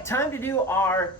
right, time to do our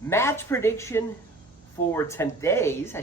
match prediction for today's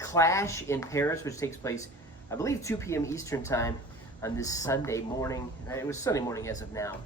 Clash in Paris, which takes place, I believe, 2 p.m. Eastern Time on this Sunday morning. It was Sunday morning as of now.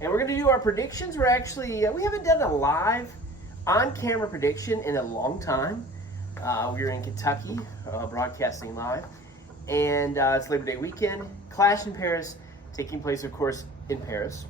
And we're going to do our predictions. We're actually, we haven't done a live on-camera prediction in a long time. We were in Kentucky, broadcasting live. And it's Labor Day weekend. Clash in Paris, taking place, of course, in Paris.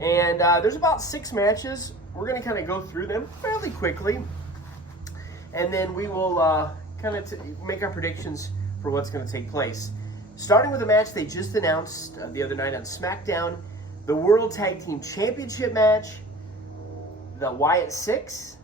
And there's about 6 matches. We're going to kind of go through them fairly quickly. And then we will make our predictions for what's going to take place. Starting with a match they just announced the other night on SmackDown, the World Tag Team Championship match, the Wyatt Six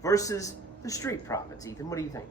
versus the Street Profits. Ethan, what do you think?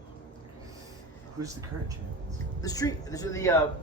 Who's the current champions? The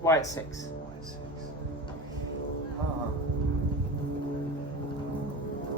Wyatt Six. Wyatt Six.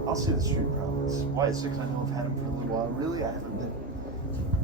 I'll say the Street Profits. Wyatt Six, I know I've had him for a little while. Really, I haven't been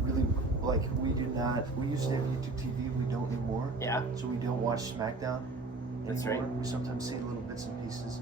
really, we used to have YouTube TV, we don't anymore. Yeah. So we don't watch SmackDown That's anymore. right. We sometimes see little bits and pieces.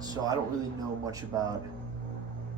So I don't really know much about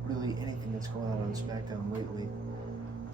really anything that's going on SmackDown lately.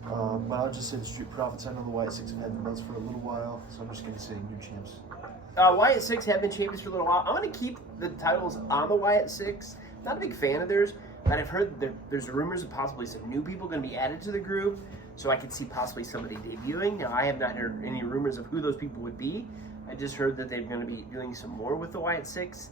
But I'll just say the Street Profits. I know the Wyatt Six have had the belts for a little while, so I'm just going to say new champs. Wyatt Six have been champions for a little while. I'm going to keep the titles on the Wyatt Six. Not a big fan of theirs, but I've heard there's rumors of possibly some new people going to be added to the group, so I could see possibly somebody debuting. Now, I have not heard any rumors of who those people would be. I just heard that they're going to be doing some more with the Wyatt Six.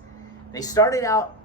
They started out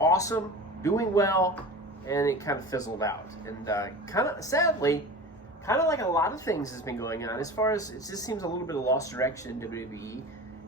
awesome, doing well, and it kind of fizzled out. And kind of, sadly, kind of like a lot of things has been going on, as far as it just seems a little bit of lost direction in WWE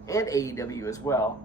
and AEW as well.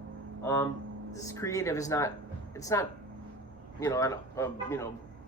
This creative is not, it's not,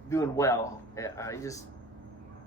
doing well. I just,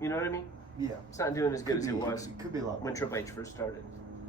you know what I mean? Yeah. It's not doing as good as it was. It could be a lot when more. Triple H first started.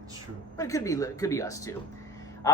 It's true. But it could be us too.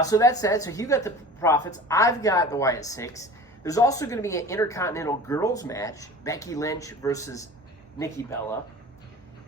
So that said, so you got the Profits. I've got the Wyatt Six. There's also going to be an Intercontinental Girls match, Becky Lynch versus Nikki Bella.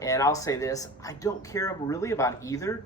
And I'll say this, I don't care really about either.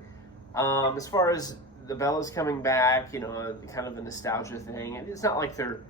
As far as the Bellas coming back, kind of a nostalgia thing. And it's not like they're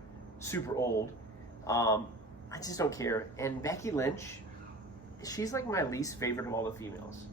super old. I just don't care. And Becky Lynch, she's like my least favorite of all the females.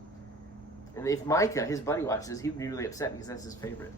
And if Micah, his buddy, watches, he'd be really upset because that's his favorite.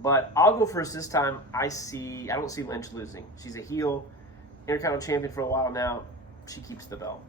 But I'll go first this time. I don't see Lynch losing. She's a heel, Intercontinental Champion for a while now. She keeps the belt.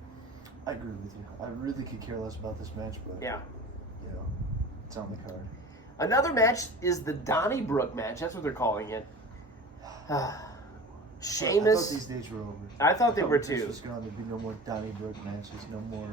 I agree with you. I really could care less about this match, but yeah, it's on the card. Another match is the Donnybrook match. That's what they're calling it. Sheamus. I thought these days were over. I thought they were too. There's going to be no more Donnybrook matches, no more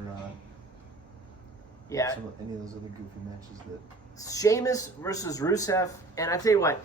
any of those other goofy matches that. Sheamus versus Rusev, and I tell you what,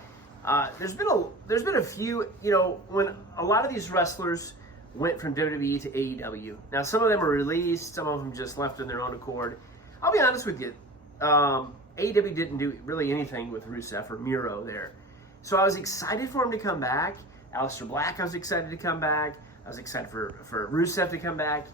there's been a few, when a lot of these wrestlers went from WWE to AEW. Now, some of them were released, some of them just left on their own accord. I'll be honest with you, AEW didn't do really anything with Rusev or Miro there. So I was excited for him to come back. Aleister Black, I was excited to come back. I was excited for Rusev to come back.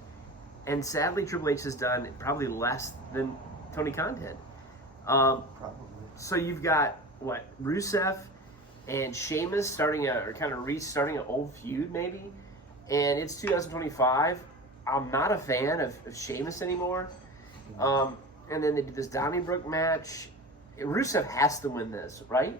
And sadly, Triple H has done probably less than Tony Khan did. Probably. So you've got, Rusev and Sheamus restarting an old feud maybe? And it's 2025. I'm not a fan of Sheamus anymore. And then they did this Donnybrook match. Rusev has to win this, right?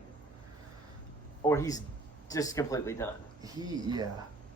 Or he's just completely done.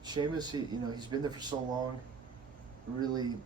Sheamus, he's been there for so long. Really,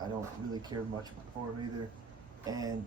I don't really care much for him either. And,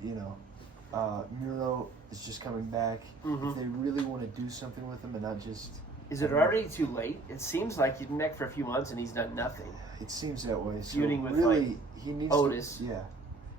Miro is just coming back. Mm-hmm. If they really want to do something with him and not just... Is it already too late? It seems like he's been back for a few months and he's done nothing. It seems that way. Feuding with, he needs Otis.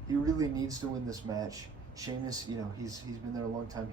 He really needs to win this match. Sheamus, he's been there a long time.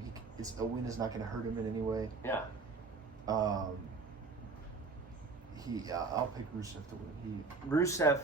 A win is not going to hurt him in any way. Yeah. I'll pick Rusev to win. Rusev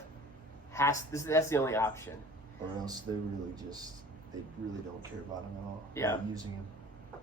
that's the only option. Or else they really don't care about him at all. Yeah. They're using him.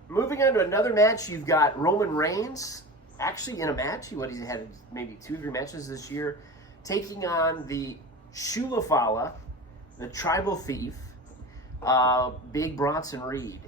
Moving on to another match, you've got Roman Reigns, actually in a match. He's had maybe 2-3 matches this year, taking on the Shulafala, the Tribal Thief, Big Bronson Reed.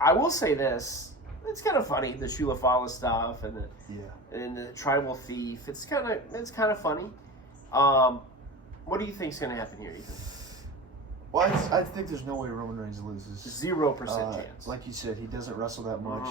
I will say this, it's kind of funny, the Shula Fala stuff and the tribal thief. It's kind of funny. What do you think's going to happen here, Ethan? Well, I think there's no way Roman Reigns loses. 0% chance. Like you said, he doesn't wrestle that much.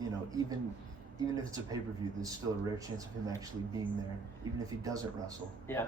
You know, even if it's a pay-per-view, there's still a rare chance of him actually being there, even if he doesn't wrestle. Yeah.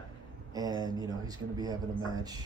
And, you know, he's going to be having a match.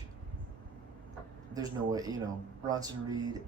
There's no way, you know, Bronson Reed,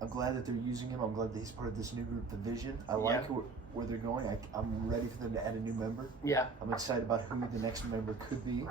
I'm glad that they're using him. I'm glad that he's part of this new group, The Vision. I like where they're going. I'm ready for them to add a new member. Yeah. I'm excited about who the next member could be.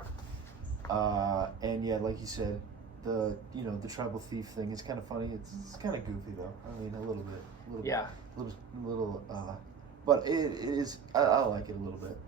And yeah, like you said, the tribal thief thing is kind of funny. It's kind of goofy though. I mean, a little bit. Yeah. But it is. I like it a little bit.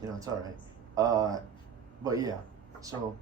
You know, it's all right. But yeah, so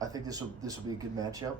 I think this will be a good matchup.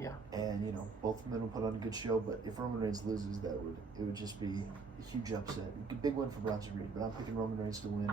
Yeah. And you know, both men will put on a good show. But if Roman Reigns loses, it would just be a huge upset. A big win for Bronson Reed. But I'm picking Roman Reigns to win.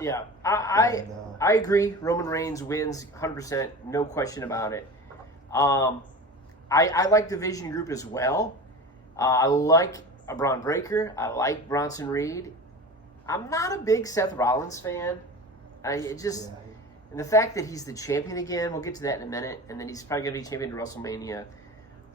Yeah, I agree. Roman Reigns wins 100%, no question about it. I like the Vision group as well. I like Braun Breaker. I like Bronson Reed. I'm not a big Seth Rollins fan. And the fact that he's the champion again, we'll get to that in a minute, and then he's probably going to be champion to WrestleMania.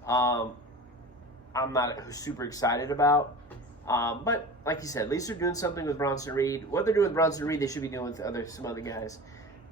I'm not super excited about. But like you said, at least they're doing something with Bronson Reed. What they're doing with Bronson Reed, they should be doing with some other guys.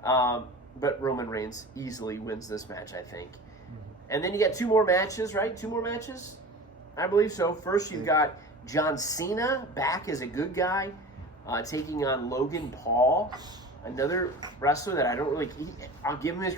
But Roman Reigns easily wins this match, I think. And then you got 2 more matches, right? 2 more matches? I believe so. First, you've got John Cena back as a good guy, taking on Logan Paul, another wrestler that I don't really... I'll give him his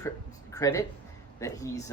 credit that he's,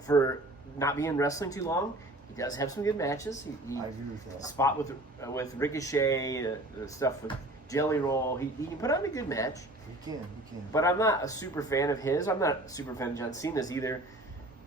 for not being in wrestling too long, he does have some good matches. I agree with that. Spot with Ricochet, the stuff with Jelly Roll. He can put on a good match. He can. But I'm not a super fan of his. I'm not a super fan of John Cena's either.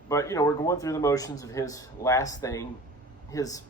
But, you know, we're going through the motions of his last thing. His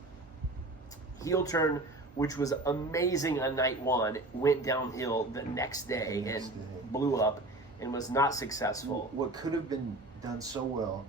heel turn, which was amazing on night 1, went downhill the next day and blew up and was not successful. What could have been done so well.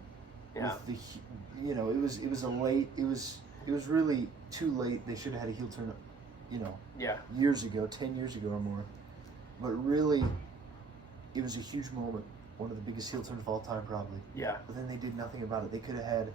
Yeah. With it was really too late. They should have had a heel turn, you know, years ago, 10 years ago or more. But really, it was a huge moment. One of the biggest heel turns of all time, probably. Yeah. But then they did nothing about it. They could have had,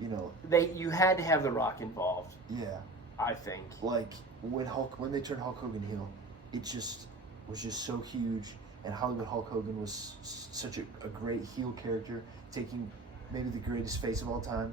you know... You had to have The Rock involved. Yeah. I think. Like, when they turned Hulk Hogan heel, it just was just so huge. And Hollywood Hulk Hogan was such a great heel character, taking maybe the greatest face of all time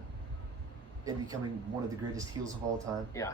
and becoming one of the greatest heels of all time. Yeah.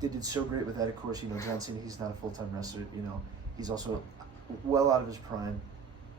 They did so great with that. Of course, you know, John Cena, he's not a full-time wrestler. You know, he's also well out of his prime.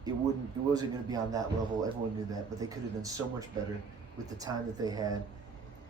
It wasn't going to be on that level. Everyone knew that, but they could have done so much better with the time that they had.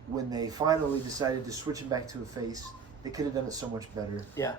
When they finally decided to switch him back to a face, they could have done it so much better. Yeah.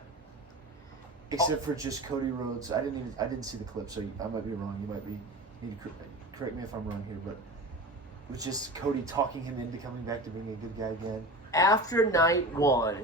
Except for just Cody Rhodes. I didn't see the clip, so I might be wrong. You need to correct me if I'm wrong here, but it was just Cody talking him into coming back to being a good guy again. After night 1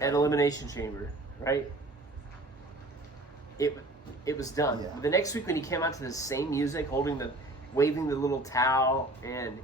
at Elimination Chamber, right? It was done. Yeah. The next week when he came out to the same music, waving the little towel and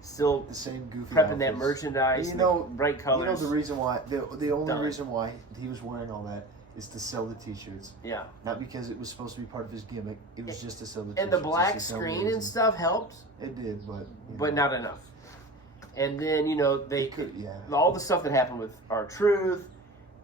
still the same goofy prepping outfits. That merchandise, you know, bright colors. You know the reason why the only reason why he was wearing all that is to sell the T-shirts. Yeah. Not because it was supposed to be part of his gimmick. It was just to sell the T-shirts. And the black screen and stuff helped. It did, but not enough. And then, you know, all the stuff that happened with R-Truth,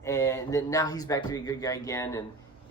and then now he's back to be a good guy again, and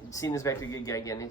Cena's back to a good guy again. They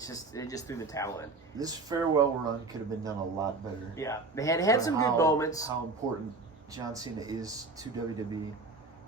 just threw the towel in. This farewell run could have been done a lot better. Yeah, they had some good moments. How important John Cena is to WWE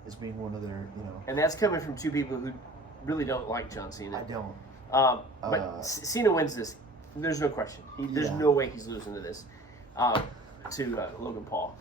as being one of their, you know. And that's coming from 2 people who really don't like John Cena. I don't. But Cena wins this. There's no question. There's no way he's losing to this. To Logan Paul.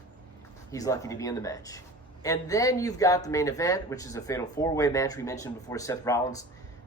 He's lucky to be in the match. And then you've got the main event, which is a fatal 4-way match we mentioned before. Seth Rollins,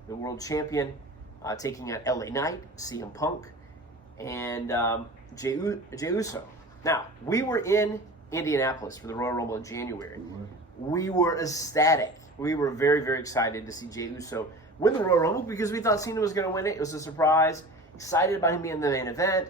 the world champion, taking on LA Knight, CM Punk, and Jey Uso. Now, we were in Indianapolis for the Royal Rumble in January. We were ecstatic. We were very, very excited to see Jey Uso win the Royal Rumble because we thought Cena was going to win it. It was a surprise. Excited about him being in the main event.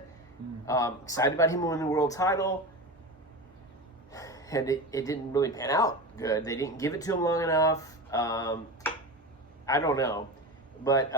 Excited about him winning the world title. and it didn't really pan out good. They didn't give it to him long enough. I don't know. But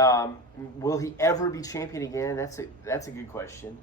will he ever be champion again? That's a good question.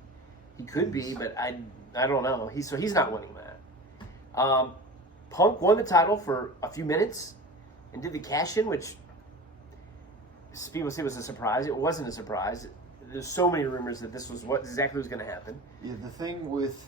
He could be, but I don't know. He's not winning that. Punk won the title for a few minutes and did the cash-in, which people say was a surprise. It wasn't a surprise. There's so many rumors that this was what exactly was going to happen. Yeah, the thing with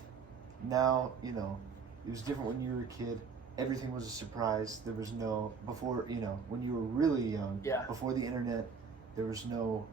now, it was different when you were a kid. Everything was a surprise. There was no, before, when you were really young, before the internet, there was no,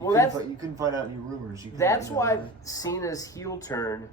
you couldn't find out any rumors. That's why Cena's heel turn,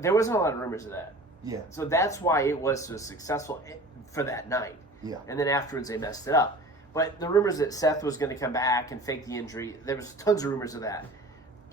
there wasn't a lot of rumors of that. Yeah. So that's why it was so successful for that night. Yeah. And then afterwards they messed it up. But the rumors that Seth was going to come back and fake the injury, there was tons of rumors of that.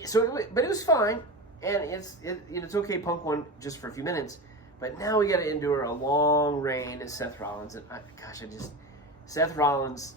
So, but it was fine, and it's okay. Punk won just for a few minutes, but now we got to endure a long reign as Seth Rollins. And Seth Rollins,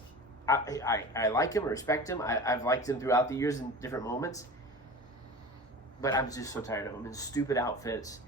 I like him, I respect him. I've liked him throughout the years in different moments, but I'm just so tired of him in stupid outfits.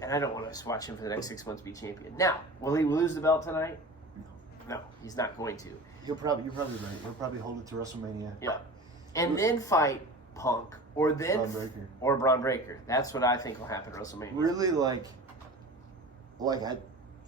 And I don't want to watch him for the next 6 months be champion. Now, will he lose the belt tonight? No, he's not going to. You're probably right. He'll probably hold it to WrestleMania. Yeah, and then fight Punk or Braun Breaker. That's what I think will happen at WrestleMania. Really,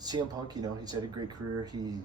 CM Punk. He's had a great career. He,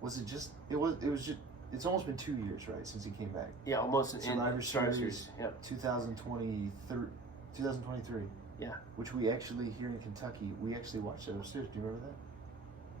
was it just? It was just. It's almost been 2 years, right, since he came back. Yeah, almost. Survivor Series. Yep. 2023. Yeah. Which we actually, here in Kentucky, we actually watched that upstairs. Do you remember that?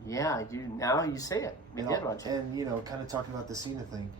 Yeah, I do. Now you say it. We did watch it. And, kind of talking about the Cena thing,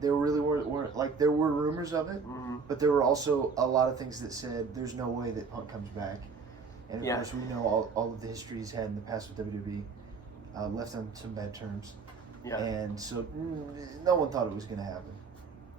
there really weren't there were rumors of it, but there were also a lot of things that said there's no way that Punk comes back. And, of course, we know all of the history he's had in the past with WWE, left on some bad terms. Yeah. And so no one thought it was going to happen.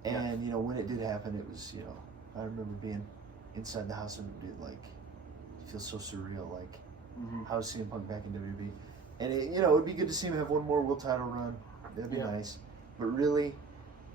And, when it did happen, it was, I remember being inside the house and it feels so surreal. How is CM Punk back in WWE? And, it would be good to see him have one more world title run. That'd be nice. But really,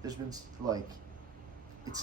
there's been, it's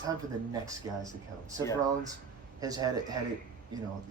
time for the next guys to come. Seth Rollins has had it, he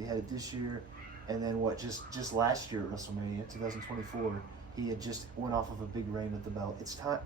had it this year. And then just last year at WrestleMania, 2024, he had just went off of a big reign with the belt. It's time,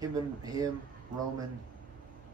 him, Roman,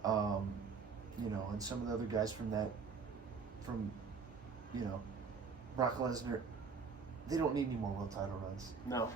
and some of the other guys from Brock Lesnar, they don't need any more world title runs. No.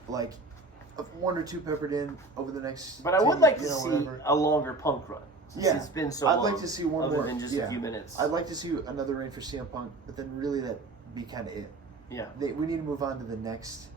One or two peppered in over the next. But I would like to see a longer Punk run. Since it's been so long. I'd like to see one more than just a few minutes. I'd like to see another reign for CM Punk, but then really that be kind of it. Yeah. We need to move on to the next.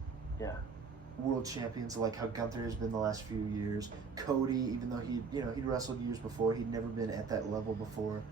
Yeah. World champions, like how Gunther has been the last few years. Cody, even though he'd wrestled years before, he'd never been at that level before.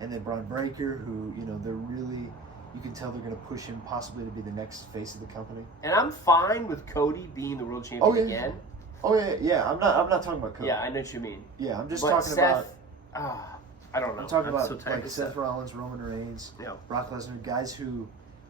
And then Braun Breaker, who they're really, you can tell they're going to push him possibly to be the next face of the company. And I'm fine with Cody being the world champion again. Oh yeah. I'm not talking about Cody. Yeah, I know what you mean. Yeah, I'm just but talking Seth, about. I don't know. I'm talking about so Seth Rollins, Roman Reigns, yeah. Brock Lesnar, guys who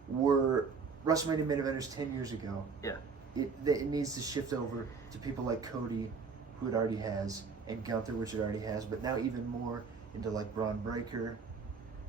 were WrestleMania main eventers 10 years ago. Yeah. It needs to shift over to people like Cody, who it already has, and Gunther, which it already has, but now even more into Braun Breaker,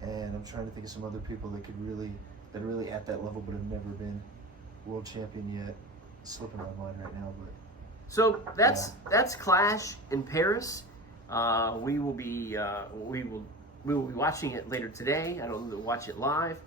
and I'm trying to think of some other people that are really at that level but have never been world champion yet. It's slipping my mind right now, but. So that's Clash in Paris. We will be watching it later today. I don't know to watch it live,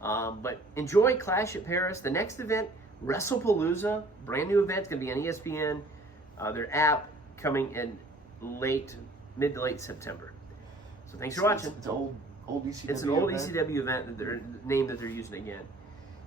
but enjoy Clash at Paris. The next event, WrestlePalooza, brand new event. It's going to be on ESPN. Their app coming in mid to late September. So thanks for watching. It's an old ECW. It's an old ECW event that they're using again.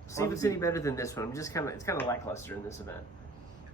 See if it's any better than this one. It's kind of lackluster in this event.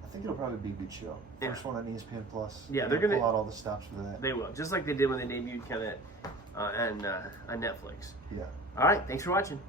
I think it'll probably be a good show. First one on ESPN Plus. Yeah, they're gonna pull out all the stops for that. They will, just like they did when they debuted kind of on Netflix. Yeah. All right, thanks for watching.